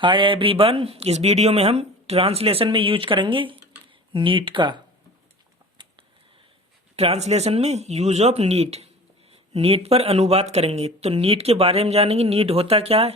Hi everyone. इस video में हम ट्रांसलेशन में यूज करेंगे नीट का। ट्रांसलेशन में यूज ऑफ नीट, नीट पर अनुवाद करेंगे। तो नीट के बारे में जानेंगे। नीट होता क्या है।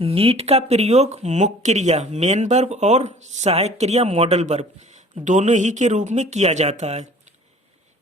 नीट का प्रयोग मुख्य क्रिया मेन वर्ब और सहायक क्रिया मॉडल वर्ब दोनों ही के रूप में किया जाता है,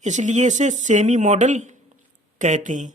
इसलिए इसे सेमी मॉडल कहते हैं।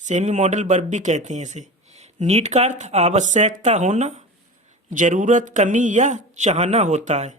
सेमी मॉडल वर्ब भी कहते हैं इसे। नीट का अर्थ आवश्यकता होना, जरूरत, कमी या चाहना होता है।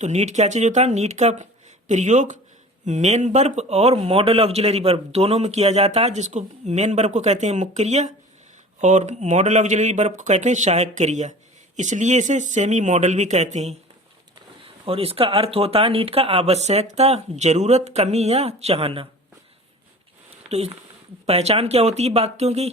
तो नीट क्या चीज होता है। नीट का प्रयोग मेन वर्ब और मॉडल ऑक्सिलरी वर्ब दोनों में किया जाता है, जिसको मेन वर्ब को कहते हैं मुख्य क्रिया और मॉडल ऑक्सिलरी वर्ब को कहते हैं सहायक क्रिया, इसलिए इसे सेमी मॉडल भी कहते हैं। और इसका अर्थ होता है नीट का आवश्यकता, जरूरत, कमी या चाहना। तो पहचान क्या होती है वाक्यों की।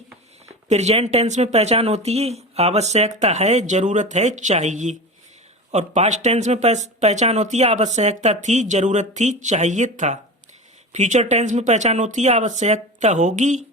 प्रेजेंट टेंस में पहचान होती है आवश्यकता है, जरूरत है, चाहिए। और पास्ट टेंस में पहचान होती है आवश्यकता थी, जरूरत थी, चाहिए था। फ्यूचर टेंस में पहचान होती है आवश्यकता होगी,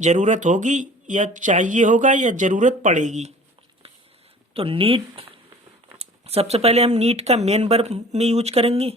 जरूरत होगी, या चाहिए होगा, या जरूरत पड़ेगी। तो नीड, सबसे पहले हम नीड का मेन वर्ब में यूज करेंगे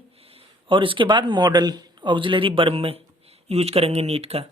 और इसके बाद मॉडल ऑक्सिलरी वर्ब में यूज करेंगे नीड का।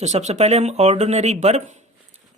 तो सबसे पहले हम ऑर्डिनरी वर्ब,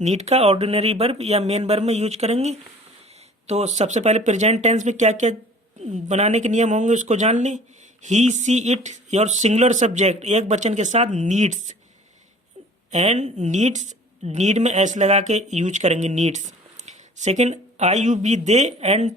नीड का ऑर्डिनरी वर्ब या मेन वर्ब में यूज करेंगे। तो सबसे पहले प्रेजेंट टेंस में क्या क्या बनाने के नियम होंगे उसको जान लें। ही, सी, इट और सिंगुलर सब्जेक्ट एक वचन के साथ नीड्स एंड नीड्स, नीड में एस लगा के यूज करेंगे needs. Second, I, you, we, they and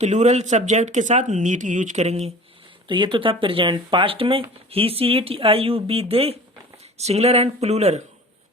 plural subject के साथ नीड यूज करेंगे। तो ये तो था प्रेजेंट। पास्ट में he, she, it, I, you, we, they, singular and plural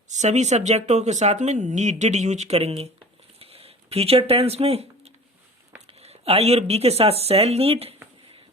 सभी सब्जेक्टों के साथ में नीडेड यूज करेंगे। फ्यूचर टेंस में आई और बी के साथ सेल नीड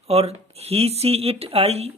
और he, she, it, I,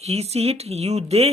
he, she, it, you, they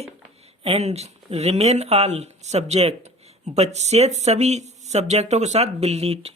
and remain all subject, बचेत सभी सब्जेक्टों के साथ विल नीड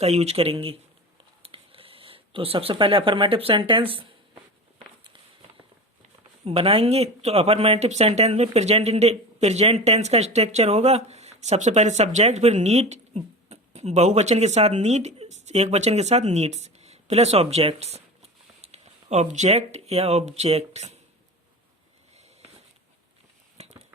का यूज करेंगे। तो सबसे पहले अफर्मेटिव सेंटेंस बनाएंगे। तो अफर्मेटिव सेंटेंस में प्रेजेंट टेंस का स्ट्रक्चर होगा। सबसे पहले सब्जेक्ट, फिर नीड, बहुवचन के साथ नीड, एक वचन के साथ नीड्स प्लस ऑब्जेक्ट्स, ऑब्जेक्ट या ऑब्जेक्ट।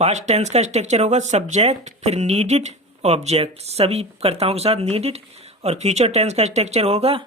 पास्ट टेंस का स्ट्रक्चर होगा सब्जेक्ट, फिर नीडेड, ऑब्जेक्ट सभी कर्ताओं के साथ नीडेड। और फ्यूचर टेंस का स्ट्रक्चर होगा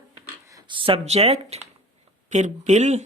सब्जेक्ट, फिर विल,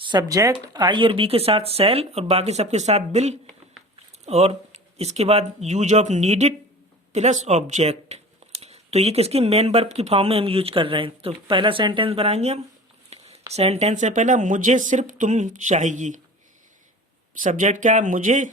सब्जेक्ट आई और बी के साथ सेल और बाकी सबके साथ विल, और इसके बाद use of needed plus object. तो ये किसकी मेन वर्ब की फॉर्म में हम यूज कर रहे हैं। तो पहला सेंटेंस बनाएंगे हम। सेंटेंस से पहला, मुझे सिर्फ तुम चाहिए। सब्जेक्ट क्या है, मुझे,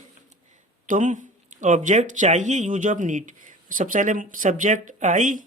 तुम, ऑब्जेक्ट चाहिए, यूज ऑफ नीड। सबसे पहले सब्जेक्ट आई,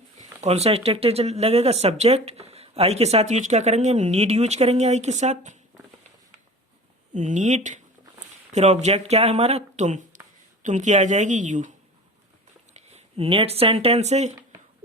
कौन सा स्ट्रक्चर लगेगा, सब्जेक्ट आई के साथ यूज क्या करेंगे हम, नीड यूज करेंगे आई के साथ, नीड। फिर ऑब्जेक्ट क्या है हमारा, तुम की आ जाएगी यू। नेक्स्ट सेंटेंस है,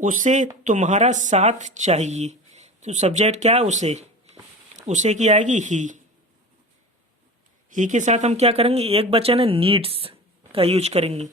उसे तुम्हारा साथ चाहिए। तो सब्जेक्ट क्या है, उसे की आएगी ही के साथ हम क्या करेंगे, एक वचन है नीड्स का यूज करेंगे,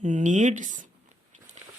नीड्स।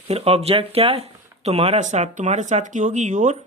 फिर ऑब्जेक्ट क्या है, तुम्हारा साथ, तुम्हारे साथ की होगी योर,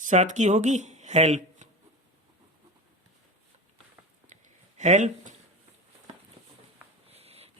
साथ की होगी हेल्प, हेल्प।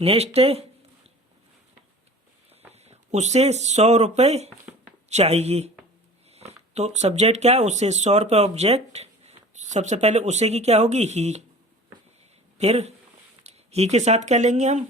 नेक्स्ट है, उसे 100 रुपये चाहिए। तो सब्जेक्ट क्या है, उसे, 100 रुपये ऑब्जेक्ट। सबसे पहले उसे की क्या होगी ही, फिर ही के साथ क्या लेंगे हम,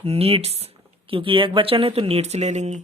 नीड्स, क्योंकि एक वचन है तो नीड्स ले लेंगे,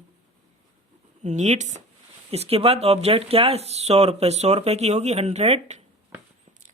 नीड्स। इसके बाद ऑब्जेक्ट क्या है, 100 रुपये, 100 रुपये की होगी 100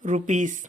रुपीज।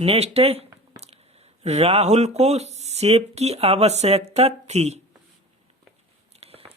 नेक्स्ट है, राहुल को सेब की आवश्यकता थी।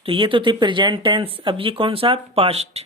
तो ये तो थे प्रेजेंट टेंस। अब ये कौन सा, पास्ट।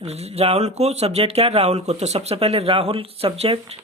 राहुल को, सब्जेक्ट क्या, राहुल को। तो सबसे पहले राहुल सब्जेक्ट,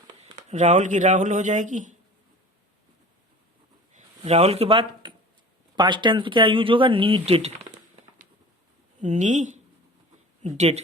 राहुल की राहुल हो जाएगी। राहुल के बाद पास्ट टेंस में क्या यूज होगा, नीडेड, नीडेड।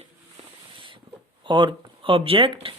और ऑब्जेक्ट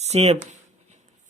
सेब,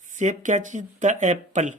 सेब क्या चीज, the apple,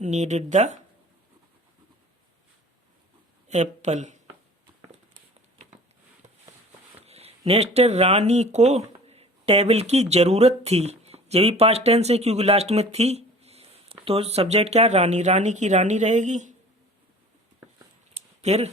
needed the apple. Next, Rani को टेबल की जरूरत थी, ये भी पास्ट टेंस है क्योंकि लास्ट में थी, तो सब्जेक्ट क्या, रानी, रानी की रानी रहेगी। फिर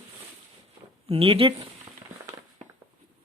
नीडेड,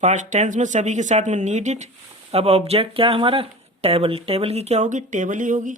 पास्ट टेंस में सभी के साथ में नीडेड। अब ऑब्जेक्ट क्या है हमारा, टेबल, टेबल की क्या होगी, टेबल ही होगी।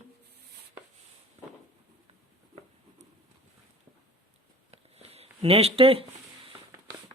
नेक्स्ट,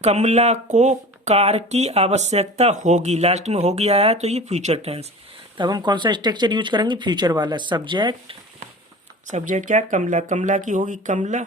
कमला को कार की आवश्यकता होगी, लास्ट में होगी आया है तो ये फ्यूचर टेंस। तब हम कौन सा स्ट्रक्चर यूज करेंगे, फ्यूचर वाला। सब्जेक्ट, सब्जेक्ट क्या, कमला, कमला की होगी कमला,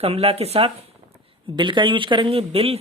कमला के साथ बिल का यूज करेंगे, बिल।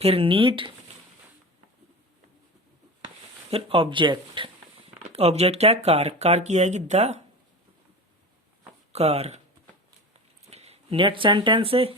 फिर नीड, फिर ऑब्जेक्ट, ऑब्जेक्ट क्या, कार, कार की आएगी द कार। नेक्स्ट सेंटेंस है,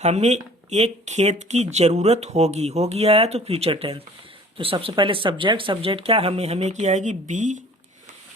हमें एक खेत की जरूरत होगी, होगी आया तो फ्यूचर टेंस। तो सबसे पहले सब्जेक्ट, सब्जेक्ट क्या, हमें, हमें की आएगी बी।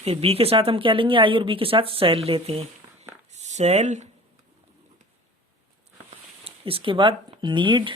फिर बी के साथ हम क्या लेंगे, आई, और बी के साथ सेल लेते हैं, सेल। इसके बाद नीड,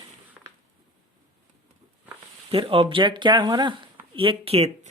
फिर ऑब्जेक्ट क्या है हमारा, एक खेत,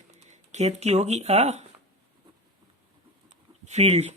खेत की होगी अ फील्ड।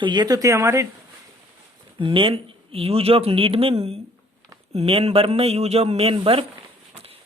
तो ये तो थे हमारे मेन यूज ऑफ नीड में, मेन वर्ब में use of main verb.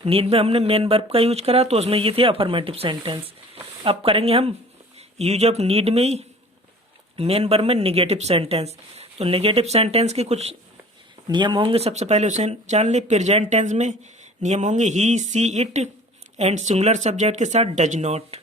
Need में हमने मेन वर्ब का यूज करा तो उसमें ये थे अफर्मेटिव सेंटेंस। अब करेंगे हम यूज ऑफ नीड में ही मेन वर्ब में निगेटिव सेंटेंस। तो निगेटिव सेंटेंस के कुछ नियम होंगे, सबसे पहले उसे जान ले। प्रेजेंट टेंस में नियम होंगे, he, she, it and singular subject के साथ डज नॉट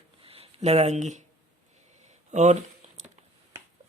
लगाएंगे, और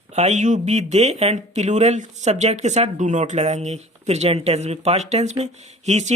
I, you, we, they and plural subject के साथ डू नॉट लगाएंगे प्रेजेंट टेंस में। पास्ट टेंस में he, she,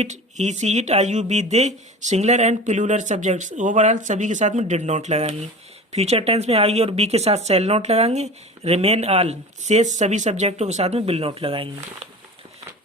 it, I, you, we, they singular and plural subjects overall सभी के साथ में डिड नॉट लगाएंगे। फ्यूचर टेंस में आई और बी के साथ सेल नॉट लगाएंगे, रिमेन ऑल शेष सभी सब्जेक्टों के साथ में विल नॉट लगाएंगे।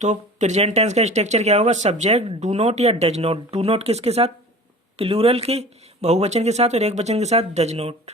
तो प्रेजेंट टेंस का स्ट्रक्चर क्या होगा, सब्जेक्ट डू नॉट या डज नॉट। डू नॉट किसके साथ, प्लूरल के बहुवचन के साथ, और एक वचन के साथ does not,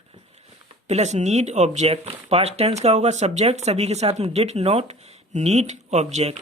plus need object. Past tense का होगा सब्जेक्ट सभी के साथ में did not, need object.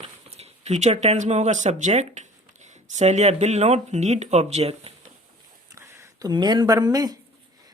Future tense में होगा सब्जेक्ट सेल या विल नॉट, नीड ऑब्जेक्ट। तो मेन वर्ब में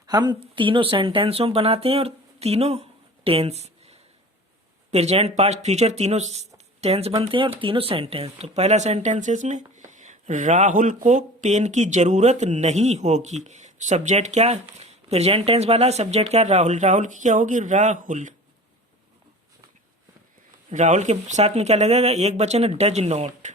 हम तीनों सेंटेंसों में बनाते हैं, और तीनों टेंस, प्रेजेंट, पास्ट, फ्यूचर, तीनों टेंस बनते हैं और तीनों सेंटेंस। तो पहला सेंटेंस है इसमें, राहुल को पेन की जरूरत नहीं होगी। सब्जेक्ट क्या, प्रेजेंट टेंस वाला, सब्जेक्ट क्या, राहुल, राहुल की क्या होगी, राहुल। राहुल के साथ में क्या लगेगा, एक वचन है डज नॉट,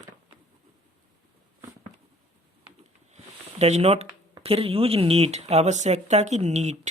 डज नॉट। फिर यूज नीड, आवश्यकता की नीड,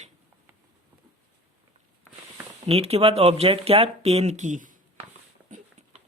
नीड के बाद ऑब्जेक्ट क्या, पेन की,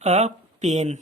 अ पेन।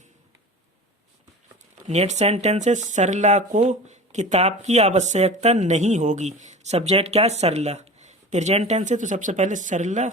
नेक्स्ट सेंटेंस है, सरला को किताब की आवश्यकता नहीं होगी। सब्जेक्ट क्या है, सरला, प्रेजेंट टेंस है तो सबसे पहले सरला,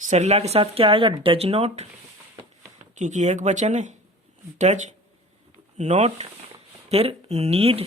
सरला के साथ क्या आएगा, डज नॉट, क्योंकि एक वचन है, डज नॉट। फिर need,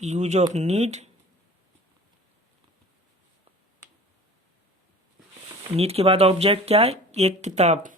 use of need, need के बाद ऑब्जेक्ट क्या है, एक किताब,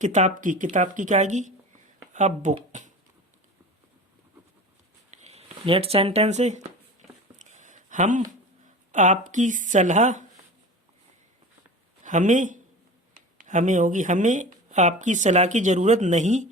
किताब की, किताब की क्या आएगी, अ बुक। नेक्स्ट सेंटेंस है, हम आपकी सलाह, हमें, हमें होगी, हमें आपकी सलाह की जरूरत नहीं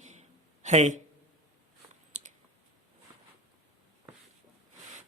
है।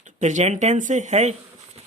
तो प्रेजेंट टेंस है,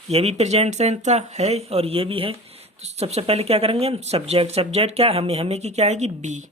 ये भी प्रेजेंट टेंस था है, और ये भी है। तो सबसे पहले क्या करेंगे हम, सब्जेक्ट, सब्जेक्ट क्या, हमें, हमें की क्या आएगी, बी,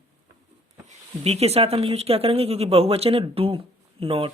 बी के साथ हम यूज क्या करेंगे, क्योंकि बहुवचन है, डू नॉट,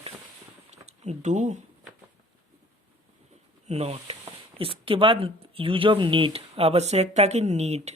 डू नॉट। इसके बाद यूज ऑफ नीड, आवश्यकता की नीड,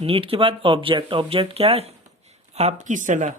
नीड के बाद ऑब्जेक्ट, ऑब्जेक्ट क्या है, आपकी सलाह,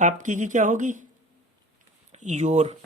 आपकी की क्या होगी, योर,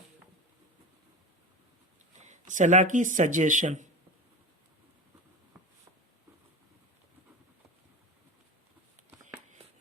सलाह की सजेशन।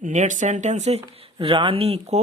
नेक्स्ट सेंटेंस है रानी को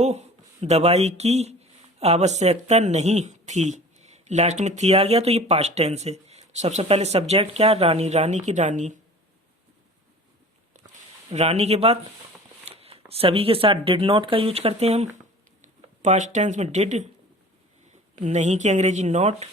दवाई की आवश्यकता नहीं थी। लास्ट में थी आ गया तो ये पास्ट टेंस है। सबसे पहले सब्जेक्ट क्या, रानी, रानी की रानी। रानी के बाद सभी के साथ डिड नॉट का यूज करते हैं हम। पास्ट टेंस में डिड, नहीं की अंग्रेजी नॉट।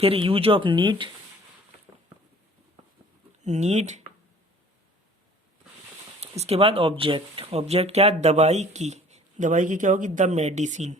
फिर यूज ऑफ नीड, नीड। इसके बाद ऑब्जेक्ट, ऑब्जेक्ट क्या, दवाई की। दवाई की क्या होगी, the medicine.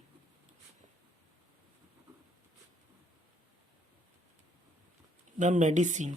The medicine.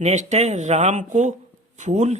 Next है राम को फूल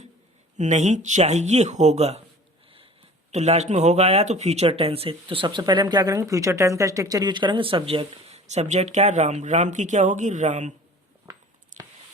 नहीं चाहिए होगा। तो लास्ट में होगा आया तो फ्यूचर टेंस है। तो सबसे पहले हम क्या करेंगे, फ्यूचर टेंस का स्ट्रक्चर यूज करेंगे। सब्जेक्ट, सब्जेक्ट क्या, राम, राम की क्या होगी, राम।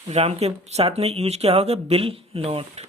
राम के साथ में यूज क्या होगा, बिल नॉट,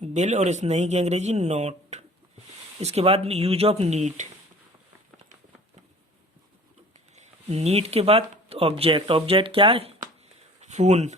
बिल, और इस नहीं की अंग्रेजी नॉट। इसके बाद यूज ऑफ नीड, नीड के बाद ऑब्जेक्ट, ऑब्जेक्ट क्या है, फोन,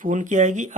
फोन की आएगी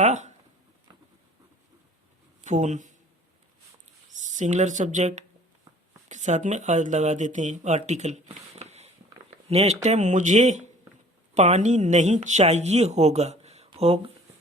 फोन। सिंगुलर सब्जेक्ट के साथ में लगा देते हैं आर्टिकल। नेक्स्ट है मुझे पानी नहीं चाहिए होगा।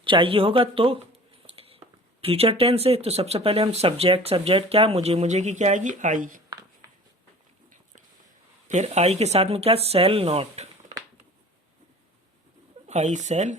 चाहिए होगा तो फ्यूचर टेंस है। तो सबसे पहले हम सब्जेक्ट, सब्जेक्ट क्या, मुझे, मुझे की क्या आएगी, आई। फिर आई के साथ में क्या, shall not, I shall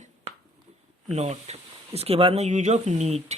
not. इसके बाद में यूज ऑफ नीड।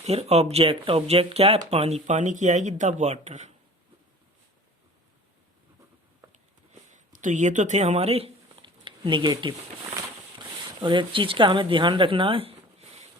फिर ऑब्जेक्ट, ऑब्जेक्ट क्या है, पानी, पानी की आएगी द वाटर। तो ये तो थे हमारे नेगेटिव। और एक चीज का हमें ध्यान रखना है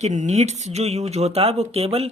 कि नीड्स जो यूज होता है वो केवल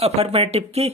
अफर्मेटिव के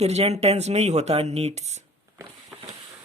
प्रेजेंट टेंस में ही होता है। नीड्स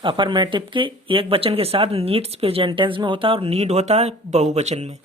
अफर्मेटिव के एक वचन के साथ नीड्स प्रेजेंट टेंस में होता है और नीड होता है बहुवचन में,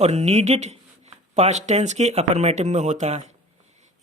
और नीडेड पास्ट टेंस के अफर्मेटिव में होता है।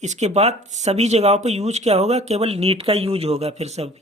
इसके बाद सभी जगहों पर यूज क्या होगा, केवल नीड का यूज होगा। फिर सब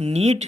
नीड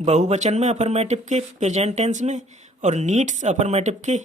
बहुवचन में अफर्मेटिव के प्रेजेंट टेंस में, और नीड्स अफर्मेटिव के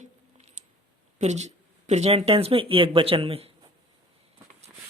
प्रेजेंट टेंस में एक वचन में,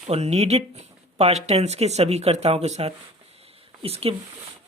और नीडेड पास्ट टेंस के सभी कर्ताओं के साथ। इसके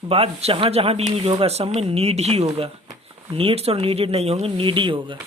बाद जहाँ जहाँ भी यूज होगा सब में नीड ही होगा, नीड्स और नीडेड नहीं होंगे, नीड ही होगा।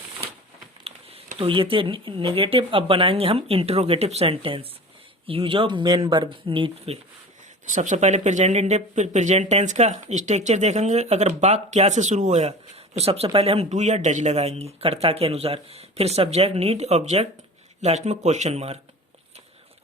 तो ये थे नेगेटिव। अब बनाएंगे हम interrogative sentence, use of main verb need पे। तो सबसे पहले प्रेजेंट टेंस का स्ट्रक्चर देखेंगे। अगर वाक्य क्या से शुरू होया तो सबसे पहले हम डू या डज लगाएंगे कर्ता के अनुसार। फिर सब्जेक्ट, नीड, ऑब्जेक्ट, लास्ट में क्वेश्चन मार्क।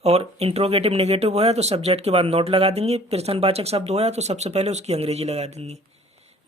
और इंट्रोगेटिव नेगेटिव होया तो सब्जेक्ट के बाद नॉट लगा देंगे। प्रश्नवाचक शब्द होया तो सबसे पहले उसकी अंग्रेजी लगा देंगे।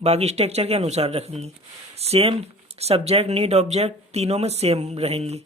बाकी स्ट्रक्चर के अनुसार रखेंगे। सेम सब्जेक्ट, नीड, ऑब्जेक्ट तीनों में सेम रहेंगे।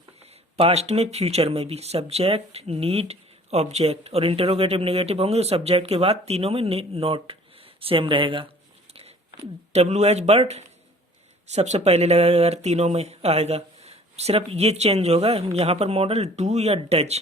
पास्ट में, फ्यूचर में भी सब्जेक्ट, नीड, ऑब्जेक्ट। और इंटरोगेटिव नेगेटिव होंगे तो सब्जेक्ट के बाद तीनों में नॉट सेम रहेगा। WH बर्ड सबसे पहले लगेगा अगर तीनों में आएगा। सिर्फ ये चेंज होगा, यहाँ पर मॉडल डू या डज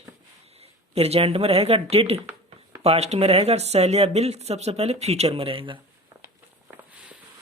प्रेजेंट में रहेगा, डिड पास्ट में रहेगा, सेल या बिल सबसे पहले फ्यूचर में रहेगा।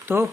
तो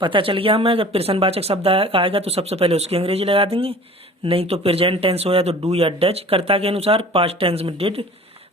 पता चल गया हमें, अगर प्रश्नवाचक शब्द आएगा तो सबसे पहले उसकी अंग्रेजी लगा देंगे, नहीं तो प्रेजेंट टेंस होया तो डू या डज कर्ता के अनुसार, पास्ट टेंस में डिड,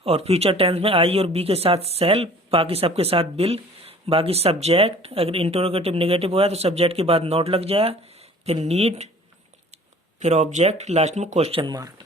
और फ्यूचर टेंस में आई और बी के साथ सेल, बाकी सबके साथ बिल। बाकी सब्जेक्ट अगर इंटरोगेटिव नेगेटिव होया तो सब्जेक्ट के बाद नॉट लग जाए, फिर नीड, फिर ऑब्जेक्ट, लास्ट में क्वेश्चन मार्क।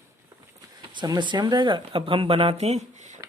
सब में सेम रहेगा। अब हम बनाते हैं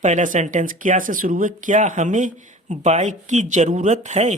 पहला सेंटेंस। क्या से शुरू हुए, क्या हमें बाइक की जरूरत है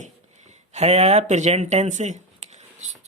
आया प्रेजेंट टेंस से।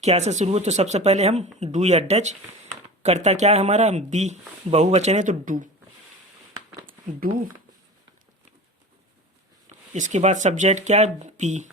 क्या से शुरू हुए तो सबसे पहले हम डू या डज करता क्या है हमारा, बी, बहुवचन है तो डू, डू। इसके बाद सब्जेक्ट क्या है, बी,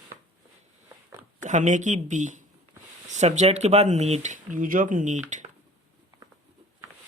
हमें की बी। सब्जेक्ट के बाद नीड, यूज ऑफ नीड।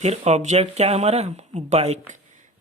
फिर ऑब्जेक्ट क्या है हमारा, बाइक,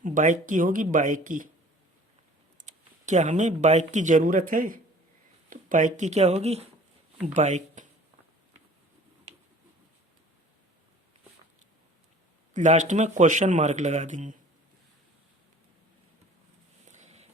बाइक की होगी बाइक की। क्या हमें बाइक की जरूरत है तो बाइक की क्या होगी, बाइक। लास्ट में क्वेश्चन मार्क लगा देंगे।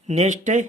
नेक्स्ट है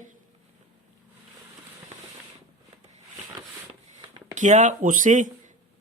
क्या उसे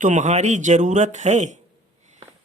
तुम्हारी जरूरत है।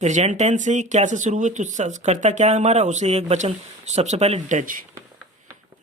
प्रेजेंट टेंस से क्या से शुरू हुए तो करता क्या है हमारा, उसे एक वचन, सबसे पहले डज,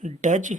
डज,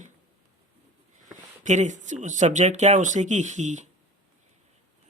फिर सब्जेक्ट क्या है उसे की ही,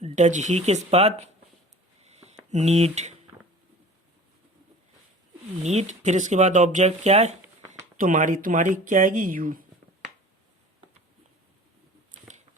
डज ही के बाद नीड, नीड, फिर इसके बाद ऑब्जेक्ट क्या है, तुम्हारी, तुम्हारी क्या आएगी, यू,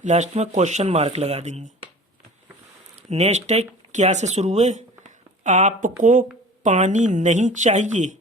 लास्ट में क्वेश्चन मार्क लगा देंगे। नेक्स्ट है क्या से शुरू हुए, आपको पानी नहीं चाहिए,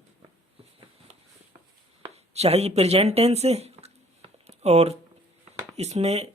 चाहिए प्रेजेंट टेंस से, और इसमें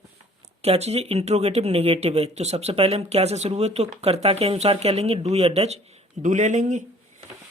क्या चीज़ है, इंट्रोगेटिव नेगेटिव है। तो सबसे पहले हम क्या से शुरू हुए तो कर्ता के अनुसार क्या लेंगे, डू या डज, डू ले लेंगे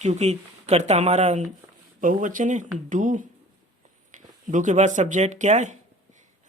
क्योंकि कर्ता हमारा बहुवचन है, डू, डू के बाद सब्जेक्ट क्या है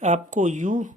आपको, यू,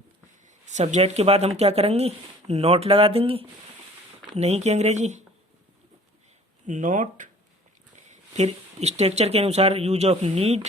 सब्जेक्ट के बाद हम क्या करेंगे, नॉट लगा देंगे, नहीं की अंग्रेजी नॉट, फिर स्ट्रक्चर के अनुसार यूज ऑफ नीड,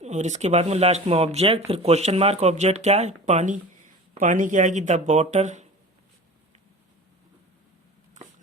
और इसके बाद में लास्ट में ऑब्जेक्ट, फिर क्वेश्चन मार्क, ऑब्जेक्ट क्या है, पानी, पानी क्या आएगी, द वाटर,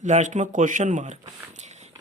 लास्ट में क्वेश्चन मार्क।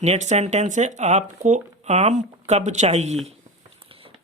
नेक्स्ट सेंटेंस है आपको आम कब चाहिए,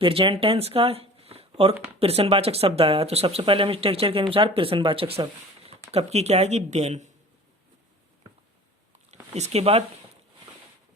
प्रेजेंट टेंस का है और प्रश्नवाचक शब्द आया, तो सबसे पहले हम स्ट्रक्चर के अनुसार प्रश्नवाचक शब्द, कब की क्या आएगी, बेन, इसके बाद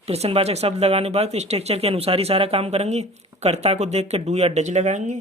प्रश्नवाचक शब्द लगाने के बाद तो स्ट्रक्चर के अनुसार ही सारा काम करेंगे, कर्ता को देख के डू या डज लगाएंगे,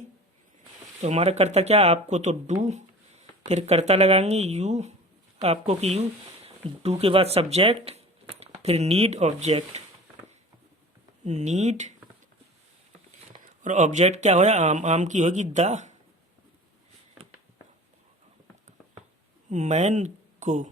तो हमारा कर्ता क्या, आपको तो डू, फिर कर्ता लगाएंगे यू, आपको की यू, डू के बाद सब्जेक्ट, फिर नीड, ऑब्जेक्ट, नीड, और ऑब्जेक्ट क्या होया, आम, आम की होगी द मैन को,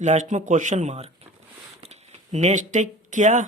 लास्ट में क्वेश्चन मार्क। नेक्स्ट है क्या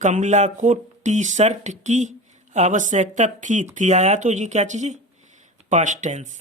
कमला को टी शर्ट की आवश्यकता थी आया, तो ये क्या चीज़ है, पास्ट टेंस,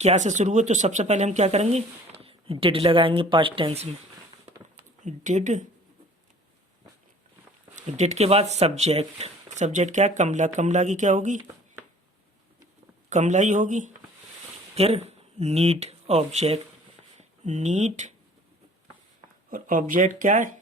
क्या से शुरू हुए तो सबसे पहले हम क्या करेंगे, डिड लगाएंगे पास्ट टेंस में, डिड, डिड के बाद सब्जेक्ट, सब्जेक्ट क्या है, कमला, कमला की क्या होगी, कमला ही होगी, फिर नीड, ऑब्जेक्ट, नीड, और ऑब्जेक्ट क्या है,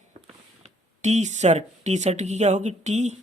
टी शर्ट, टी शर्ट की क्या होगी, टी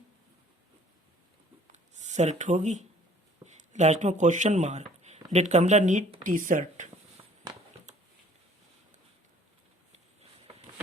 शर्ट होगी, लास्ट में question mark, did Kamla need T shirt.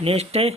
Next है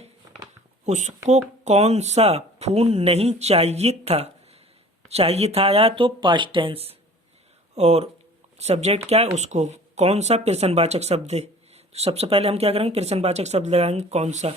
उसको कौन सा फोन नहीं चाहिए था, चाहिए था आया तो पास्ट टेंस, और सब्जेक्ट क्या है, उसको, कौन सा प्रश्नवाचक शब्द है, तो सबसे पहले हम क्या करेंगे, प्रश्नवाचक शब्द लगाएंगे, कौन सा,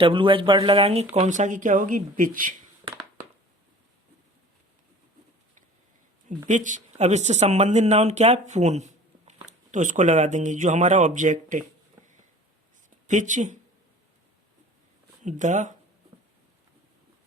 WH वर्ड लगाएंगे, कौन सा की क्या होगी, बिच, बिच, अब इससे संबंधित नाउन क्या है, फोन, तो इसको लगा देंगे जो हमारा ऑब्जेक्ट है, बिच द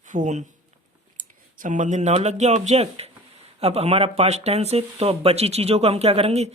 फोन, संबंधित नाउन लग गया ऑब्जेक्ट। अब हमारा पास्ट टेंस है तो अब बची चीज़ों को हम क्या करेंगे,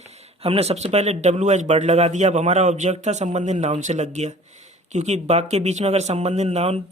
हमने सबसे पहले WH वर्ड लगा दिया, अब हमारा ऑब्जेक्ट था संबंधित नाउन से लग गया, क्योंकि वाक्य के बीच में अगर संबंधित noun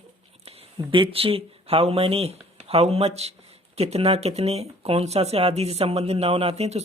which, how many, how much, कितना, कितने, कौन सा से आदि से संबंधित नाउन आते हैं तो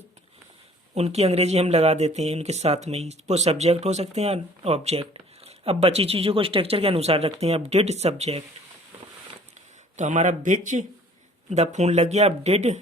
उनकी अंग्रेजी हम लगा देते हैं उनके साथ में ही, वो सब्जेक्ट हो सकते हैं या ऑब्जेक्ट। अब बची चीज़ों को स्ट्रक्चर के अनुसार रखते हैं, अब डिड सब्जेक्ट, तो हमारा बिच द फोन लग गया, अब डिड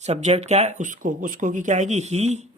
सब्जेक्ट क्या है, उसको, उसको की क्या आएगी, ही,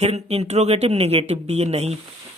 फिर इंट्रोगेटिव नेगेटिव भी है नहीं,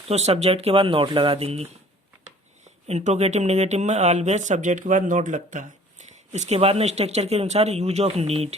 तो सब्जेक्ट के बाद नॉट लगा देंगे, इंट्रोगेटिव नेगेटिव में ऑलवेज सब्जेक्ट के बाद नॉट लगता है। इसके बाद में स्ट्रक्चर के अनुसार यूज ऑफ नीड,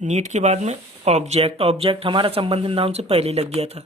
नीड के बाद में ऑब्जेक्ट, ऑब्जेक्ट हमारा संबंधित नाउन से पहले ही लग गया था,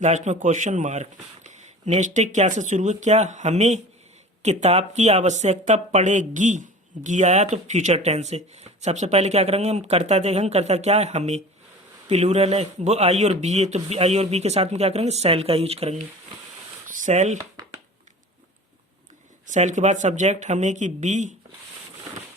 लास्ट में क्वेश्चन मार्क। नेक्स्ट क्या से शुरू है, क्या हमें किताब की आवश्यकता पड़ेगी, गी आया तो फ्यूचर टेंस है, सबसे पहले क्या करेंगे हम, करता देखेंगे, करता क्या है, हमें, प्लूरल है वो आई और बी है, तो आई और बी के साथ में क्या करेंगे, सेल का यूज करेंगे, सेल, सेल के बाद सब्जेक्ट हमें की बी,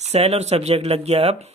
सेल और सब्जेक्ट लग गया, अब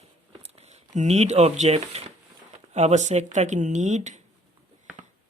नीड ऑब्जेक्ट, आवश्यकता की नीड,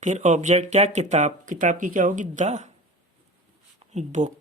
फिर ऑब्जेक्ट क्या, किताब, किताब की क्या होगी, द बुक,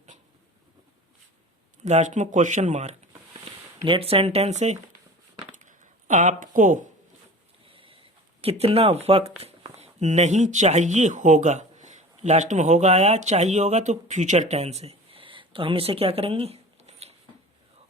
लास्ट में क्वेश्चन मार्क। नेक्स्ट सेंटेंस है आपको कितना वक्त नहीं चाहिए होगा। लास्ट में होगा आया, चाहिए होगा तो फ्यूचर टेंस है, तो हम इसे क्या करेंगे।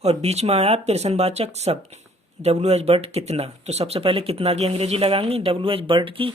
और बीच में आया प्रश्नवाचक शब्द WH बर्ड कितना, तो सबसे पहले कितना की अंग्रेजी लगाएंगे WH बर्ड की,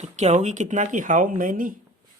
तो क्या होगी कितना की हाउ मैनी,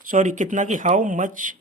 सॉरी कितना की हाउ मच,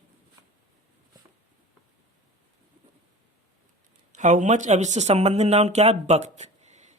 हाउ मच। अब इससे संबंधित नाउन क्या है, वक्त,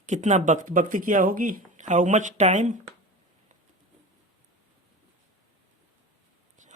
कितना वक्त, वक्त क्या होगी how much time,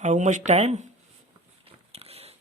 how much time,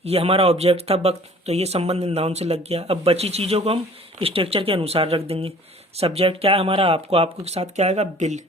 ये हमारा ऑब्जेक्ट था वक्त, तो ये संबंधित नाउन से लग गया। अब बची चीज़ों को हम स्ट्रक्चर के अनुसार रख देंगे। सब्जेक्ट क्या है हमारा, आपको, आपको के साथ क्या आएगा बिल,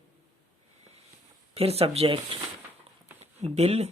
फिर सब्जेक्ट बिल,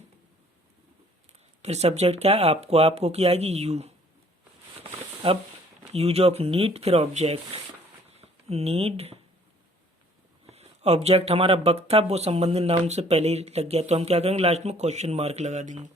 फिर सब्जेक्ट क्या है आपको, आपको की आएगी यू। अब यूज ऑफ नीड, फिर ऑब्जेक्ट नीड, ऑब्जेक्ट हमारा वक्त था, वो संबंधित नाउन से पहले ही लग गया, तो हम क्या करेंगे लास्ट में क्वेश्चन मार्क लगा देंगे।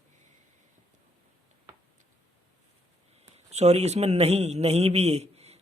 सॉरी इसमें नहीं, नहीं भी है,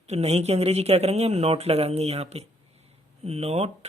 तो नहीं की अंग्रेजी क्या करेंगे हम नॉट लगाएंगे यहाँ पे, नॉट।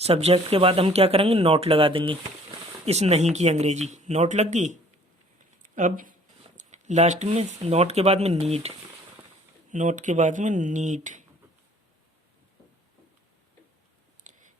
सब्जेक्ट के बाद हम क्या करेंगे नॉट लगा देंगे, इस नहीं की अंग्रेजी नॉट लग गई। अब लास्ट में नॉट के बाद में नीड, नॉट के बाद में नीड,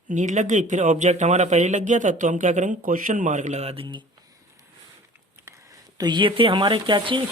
नीड लग गई, फिर ऑब्जेक्ट हमारा पहले लग गया था, तो हम क्या करेंगे क्वेश्चन मार्क लगा देंगे। तो ये थे हमारे क्या चीज,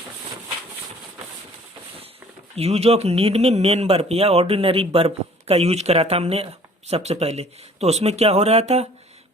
यूज ऑफ नीड में मेन वर्ब या ऑर्डिनरी वर्ब का यूज करा था हमने सबसे पहले। तो उसमें क्या हो रहा था,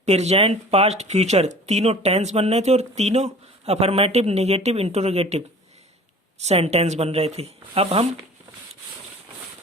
प्रेजेंट पास्ट फ्यूचर तीनों टेंस बन रहे थे और तीनों अफर्मेटिव नेगेटिव इंटरोगेटिव सेंटेंस बन रहे थे। अब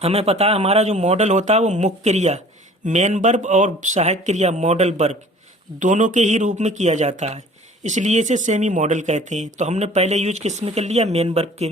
हमें पता है हमारा जो मॉडल होता है वो मुख्य क्रिया मेन वर्ब और सहायक क्रिया मॉडल वर्ब दोनों के ही रूप में किया जाता है, इसलिए इसे सेमी मॉडल कहते हैं। तो हमने पहले यूज किस में कर लिया, मेन वर्ब के।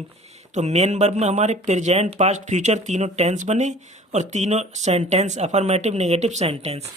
तो मेन वर्ब में हमारे प्रेजेंट पास्ट फ्यूचर तीनों टेंस बने और तीनों सेंटेंस अफर्मेटिव नेगेटिव सेंटेंस।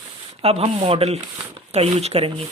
अब हम मॉडल का यूज करेंगे,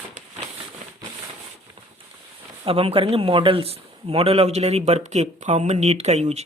अब हम करेंगे मॉडल्स, मॉडल ऑक्सिलरी वर्ब के फॉर्म में नीड का यूज।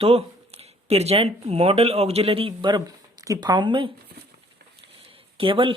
तो प्रेजेंट मॉडल ऑक्सिलरी वर्ब की फॉर्म में केवल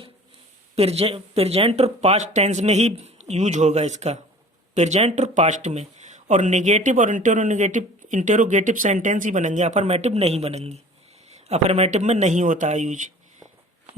प्रेजेंट और पास्ट टेंस में ही यूज होगा इसका, प्रेजेंट और पास्ट में, और नेगेटिव और इंटेरोगेटिव सेंटेंस ही बनेंगे, अफर्मेटिव नहीं बनेंगे, अफर्मेटिव में नहीं होता है यूज।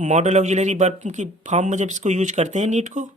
मॉडल ऑक्सिलरी वर्ब की फॉर्म में जब इसको यूज करते हैं नीड को,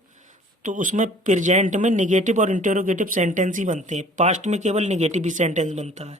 तो उसमें प्रेजेंट में नेगेटिव और इंटेरोगेटिव सेंटेंस ही बनते हैं, पास्ट में केवल नेगेटिव ही सेंटेंस बनता है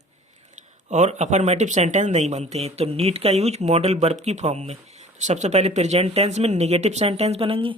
और अफर्मेटिव सेंटेंस नहीं बनते हैं। तो नीड का यूज मॉडल वर्ब की फॉर्म में, तो सबसे पहले प्रेजेंट टेंस में नेगेटिव सेंटेंस बनेंगे,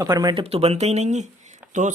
अफर्मेटिव तो बनते ही नहीं है। तो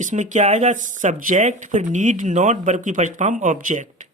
इसमें क्या आएगा सब्जेक्ट, फिर नीड नॉट वर्ब की first form object,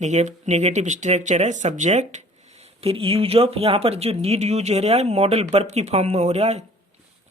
negative structure है सब्जेक्ट, फिर यूज ऑफ, यहाँ पर जो नीड यूज हो रहा है मॉडल वर्ब की फॉर्म में हो रहा है,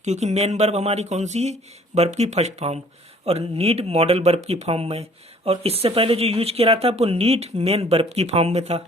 क्योंकि मेन वर्ब हमारी कौन सी है वर्ब की फर्स्ट फॉर्म, और नीड मॉडल वर्ब की फॉर्म में। और इससे पहले जो यूज करा था वो नीड मेन वर्ब की फॉर्म में था,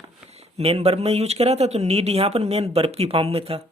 मेन वर्ब में यूज करा था, तो नीड यहाँ पर मेन वर्ब की फॉर्म में था।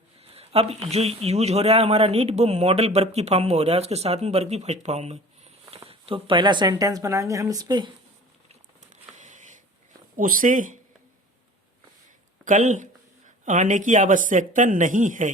अब जो यूज हो रहा है हमारा नीड वो मॉडल वर्ब की फॉर्म में हो रहा है, उसके साथ में वर्ब की फर्स्ट फॉर्म में। तो पहला सेंटेंस बनाएंगे हम इस पे, उसे कल आने की आवश्यकता नहीं है,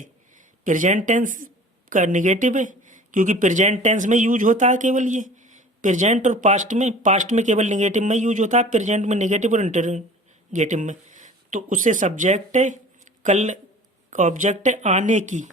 प्रेजेंट टेंस का नेगेटिव है क्योंकि प्रेजेंट टेंस में यूज होता है केवल ये, प्रेजेंट और पास्ट में केवल नेगेटिव में यूज होता है, प्रेजेंट में नेगेटिव और इंटरोगेटिव में। तो उसे सब्जेक्ट है, कल ऑब्जेक्ट है, आने की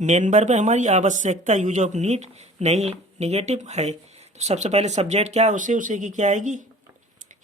मेन वर्ब है हमारी, आवश्यकता यूज ऑफ नीड नहीं नेगेटिव है। तो सबसे पहले सब्जेक्ट क्या है उसे की क्या आएगी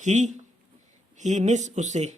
ही मिस उसे।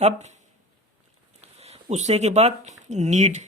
अब उससे के बाद नीड,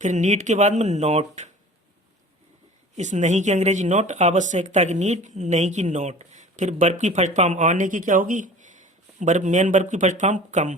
फिर नीड के बाद में नॉट, इस नहीं की अंग्रेजी नॉट, आवश्यकता की नीड, नहीं की नॉट, फिर वर्ब की फर्स्ट फॉर्म आने की क्या होगी वर्ब, मेन वर्ब की फर्स्ट फॉर्म कम।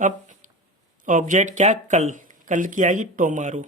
अब ऑब्जेक्ट क्या कल, कल की आएगी टोमारो,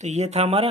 तो ये था हमारा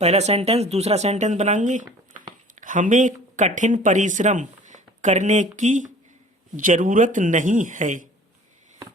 पहला सेंटेंस। दूसरा सेंटेंस बनाएंगे, हमें कठिन परिश्रम करने की जरूरत नहीं है,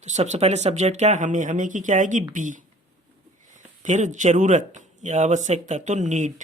तो सबसे पहले सब्जेक्ट क्या है, हमें, हमें की क्या आएगी, बी। फिर जरूरत या आवश्यकता, तो नीड।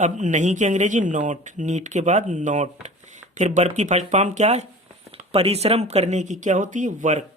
अब नहीं की अंग्रेजी नॉट, नीड के बाद नॉट। फिर वर्ब की फर्स्ट फॉर्म क्या है, परिश्रम करने की क्या होती है, वर्क।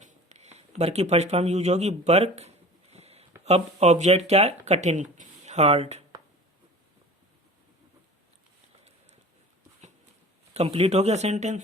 वर्क की फर्स्ट फॉर्म यूज होगी वर्क। अब ऑब्जेक्ट क्या है, कठिन, हार्ड। कंप्लीट हो गया सेंटेंस।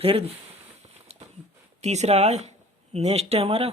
फिर तीसरा है, नेक्स्ट है हमारा,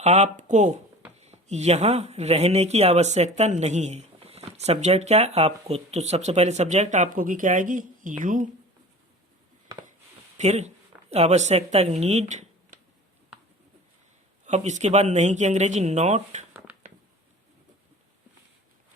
आपको यहाँ रहने की आवश्यकता नहीं है। सब्जेक्ट क्या है, आपको, तो सबसे पहले सब्जेक्ट आपको की क्या आएगी, यू। फिर आवश्यकता नीड। अब इसके बाद नहीं की अंग्रेजी नॉट।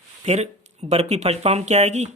फिर वर्ब की फर्स्ट फॉर्म क्या आएगी,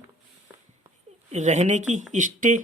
रहने की, स्टे।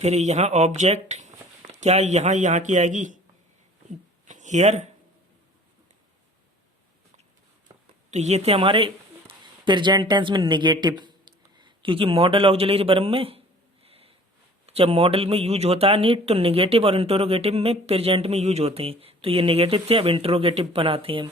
फिर यहाँ ऑब्जेक्ट क्या, यहाँ, यहाँ की आएगी हेयर। तो ये थे हमारे प्रेजेंट टेंस में नेगेटिव, क्योंकि मॉडल ऑक्सिलरी वर्ब में जब मॉडल में यूज होता है नीड, तो नेगेटिव और इंटरोगेटिव में प्रेजेंट में यूज होते हैं। तो ये नेगेटिव थे, अब इंटरोगेटिव बनाते हैं।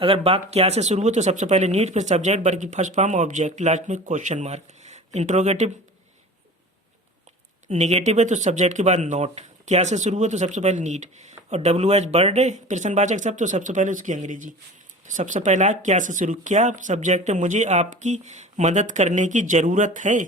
अगर वाक्य क्या से शुरू हो तो सबसे पहले नीड, फिर सब्जेक्ट, वर्ब की फर्स्ट फॉर्म, ऑब्जेक्ट, लास्ट में क्वेश्चन मार्क। इंटरोगेटिव नेगेटिव है तो सब्जेक्ट के बाद नॉट, क्या से शुरू हो तो सबसे पहले नीड, और WH बर्थडे प्रश्नवाचक शब्द तो सबसे पहले उसकी अंग्रेजी। तो सबसे पहला क्या से शुरू, क्या सब्जेक्ट है, मुझे आपकी मदद करने की ज़रूरत है।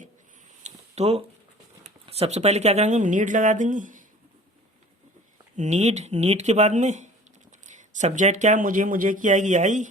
तो सबसे पहले क्या करेंगे, हम नीड लगा देंगे, नीड। नीड के बाद में सब्जेक्ट क्या है, मुझे, मुझे की आएगी आई।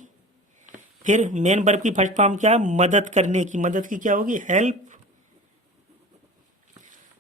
फिर मेन वर्ब की फर्स्ट फॉर्म क्या है, मदद करने की, मदद की क्या होगी, हेल्प।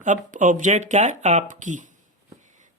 अब ऑब्जेक्ट क्या है, आपकी,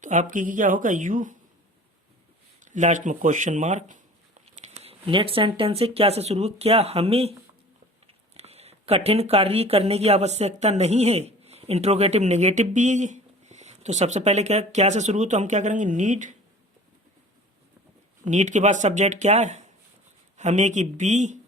तो आपकी की क्या होगा, यू। लास्ट में क्वेश्चन मार्क। नेक्स्ट सेंटेंस से क्या से शुरू हो, क्या हमें कठिन कार्य करने की आवश्यकता नहीं है। इंट्रोगेटिव नेगेटिव भी है ये। तो सबसे पहले क्या से शुरू हो तो हम क्या करेंगे, नीड। नीड के बाद सब्जेक्ट क्या है, हमें की बी।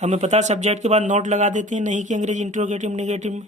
हमें पता है सब्जेक्ट के बाद नॉट लगा देते हैं, नहीं कि अंग्रेजी इंट्रोगेटिव नेगेटिव में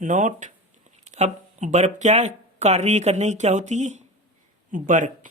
नॉट। अब वर्ब क्या है, कार्य करने की क्या होती है, वर्क।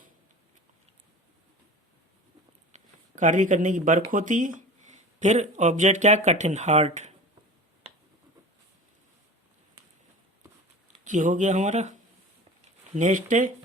कार्य करने की वर्क होती है। फिर ऑब्जेक्ट क्या है, कठिन, हार्ड। ये हो गया हमारा। नेक्स्ट है,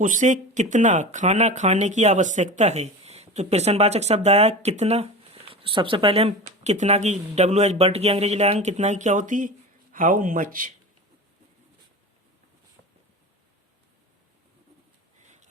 उसे कितना खाना खाने की आवश्यकता है। तो प्रश्नवाचक शब्द आया कितना। तो सबसे पहले हम कितना की WH बर्ट की अंग्रेजी लगाएंगे, कितना की क्या होती है, हाउ मच।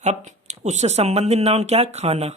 अब उससे संबंधित नाउन क्या है, खाना।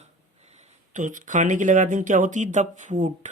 तो खाने की लगा देंगे क्या होती है, द फूड।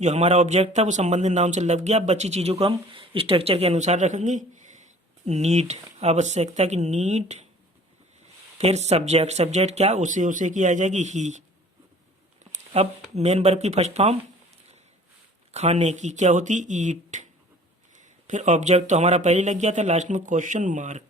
जो हमारा ऑब्जेक्ट था वो संबंधित नाउन से लग गया। बची चीज़ों को हम स्ट्रक्चर के अनुसार रखेंगे। नीड, आवश्यकता की नीड। फिर सब्जेक्ट, सब्जेक्ट क्या, उसे, उसे की आ जाएगी ही। अब मेन वर्ब की फर्स्ट फॉर्म खाने की क्या होती, ईट। फिर ऑब्जेक्ट तो हमारा पहले लग गया था, लास्ट में क्वेश्चन मार्क।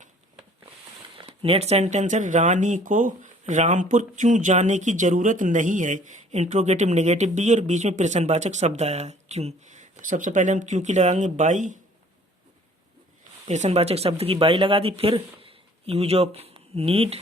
नेक्स्ट सेंटेंस है, रानी को रामपुर क्यों जाने की जरूरत नहीं है। इंट्रोगेटिव नेगेटिव भी और बीच में प्रश्नवाचक शब्द आया है क्यों। तो सबसे पहले हम क्यों की लगाएंगे, बाई। प्रश्नवाचक शब्द की बाई लगा दी। फिर यूज ऑफ नीड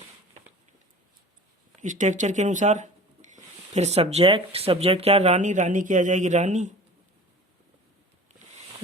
स्ट्रक्चर के अनुसार। फिर सब्जेक्ट, सब्जेक्ट क्या, रानी, रानी की आ जाएगी रानी।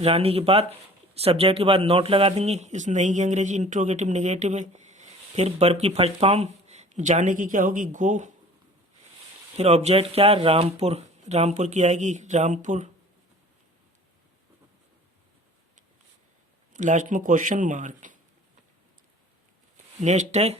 रानी के बाद सब्जेक्ट के बाद नॉट लगा देंगे, इस नहीं की अंग्रेजी इंट्रोगेटिव नेगेटिव है। फिर वर्ब की फर्स्ट फॉर्म जाने की क्या होगी, गो। फिर ऑब्जेक्ट क्या, रामपुर, रामपुर की आएगी रामपुर। लास्ट में क्वेश्चन मार्क। नेक्स्ट है,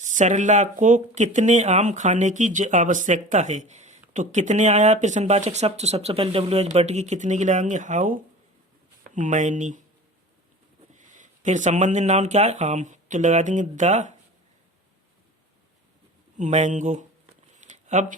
सरला को कितने आम खाने की आवश्यकता है। तो कितने आया प्रश्नवाचक शब्द, तो सबसे पहले WH बट की कितने की लगाएंगे, हाउ मैनी। फिर संबंधित नाउन क्या है, आम, तो लगा देंगे द मैंगो। अब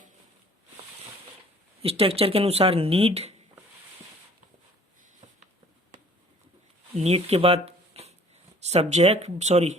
स्ट्रक्चर के अनुसार नीड। नीड के बाद सब्जेक्ट, सॉरी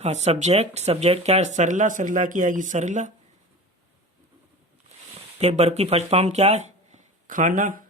हाँ सब्जेक्ट, सब्जेक्ट क्या है, सरला, सरला की आएगी सरला। फिर वर्ब की फर्स्ट फॉर्म क्या है? खाना,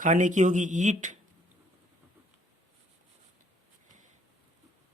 खाने की होगी ईट,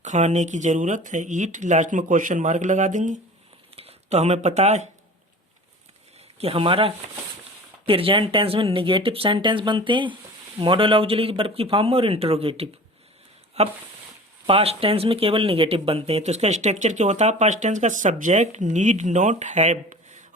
खाने की ज़रूरत है ईट, लास्ट में क्वेश्चन मार्क लगा देंगे। तो हमें पता है कि हमारा प्रेजेंट टेंस में नेगेटिव सेंटेंस बनते हैं मॉडल ऑक्सिलरी वर्ब की फॉर्म में और इंटरोगेटिव। अब पास्ट टेंस में केवल नेगेटिव बनते हैं। तो इसका स्ट्रक्चर क्या होता है? पास्ट टेंस का सब्जेक्ट नीड नॉट हैव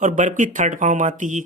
और वर्ब की थर्ड फॉर्म आती है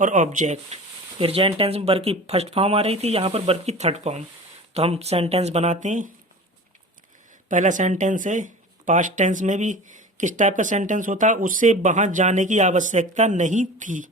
और ऑब्जेक्ट। प्रेजेंट टेंस में वर्ब की फर्स्ट फॉर्म आ रही थी, यहाँ पर वर्ब की थर्ड फॉर्म। तो हम सेंटेंस बनाते हैं। पहला सेंटेंस है, पास्ट टेंस में भी किस टाइप का सेंटेंस होता है? उससे वहां जाने की आवश्यकता नहीं थी।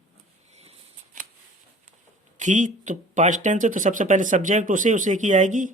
तो पास्ट टेंस है तो सबसे पहले सब्जेक्ट उसे की आएगी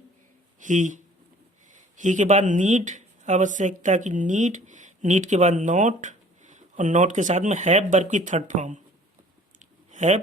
ही के बाद नीड, आवश्यकता की नीड के बाद नॉट और नॉट के साथ में हैव वर्ब की थर्ड फॉर्म हैव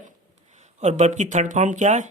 और वर्ब की थर्ड फॉर्म क्या है?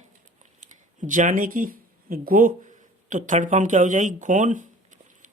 जाने की गो, तो थर्ड फॉर्म क्या हो जाएगी? गोन।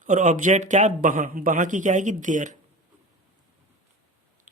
और ऑब्जेक्ट क्या है? वहाँ की क्या आएगी? देयर।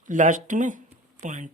लास्ट में point,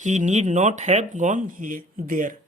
he need not have gone there.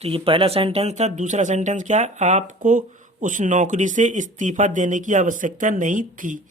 तो ये पहला सेंटेंस था। दूसरा सेंटेंस क्या है? आपको उस नौकरी से इस्तीफा देने की आवश्यकता नहीं थी।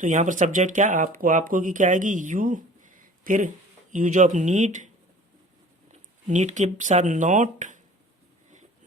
तो यहाँ पर सब्जेक्ट क्या है? आपको की क्या आएगी? यू, फिर यूज ऑफ नीड के साथ नॉट,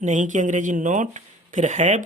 नहीं की अंग्रेजी नॉट, फिर हैव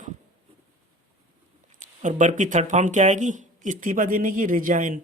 और वर्ब की थर्ड फॉर्म क्या आएगी? इस्तीफा देने की, रिजाइन।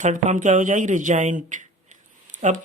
थर्ड फॉर्म क्या हो जाएगी? रिजाइंड। अब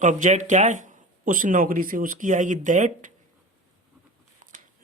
ऑब्जेक्ट क्या है? उस नौकरी से, उसकी आएगी दैट,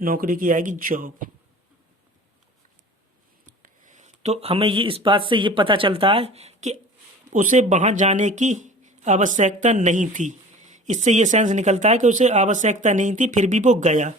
नौकरी की आएगी जॉब। तो हमें ये इस बात से ये पता चलता है कि उसे वहां जाने की आवश्यकता नहीं थी। इससे ये सेंस निकलता है कि उसे आवश्यकता नहीं थी फिर भी वो गया।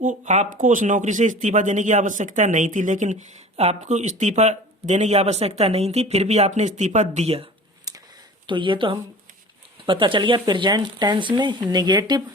वो आपको उस नौकरी से इस्तीफा देने की आवश्यकता नहीं थी, लेकिन आपको इस्तीफा देने की आवश्यकता नहीं थी फिर भी आपने इस्तीफा दिया। तो ये तो हम पता चल गया प्रेजेंट टेंस में नेगेटिव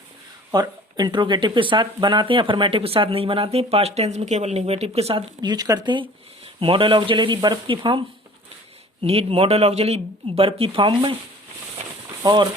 और इंट्रोगेटिव के साथ बनाते हैं, अफर्मेटिव के साथ नहीं बनाते हैं। पास्ट टेंस में केवल नेगेटिव के साथ यूज करते हैं। मॉडल ऑक्सिलरी वर्ब की form, need model auxiliary verb की फॉर्म में और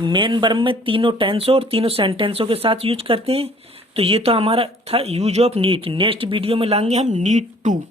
मेन वर्ब में तीनों टेंसों और तीनों सेंटेंसों के साथ यूज करते हैं। तो ये तो हमारा था use of need. Next video में लाएंगे हम नीड टू।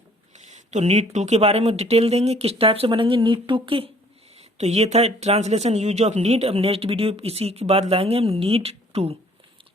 तो नीड टू के बारे में डिटेल देंगे, किस टाइप से बनेंगे नीड टू के। तो ये था ट्रांसलेशन यूज ऑफ नीड। अब नेक्स्ट वीडियो इसी के बाद लाएंगे हम नीड टू।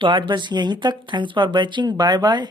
तो आज बस यहीं तक। Thanks for watching. Bye bye.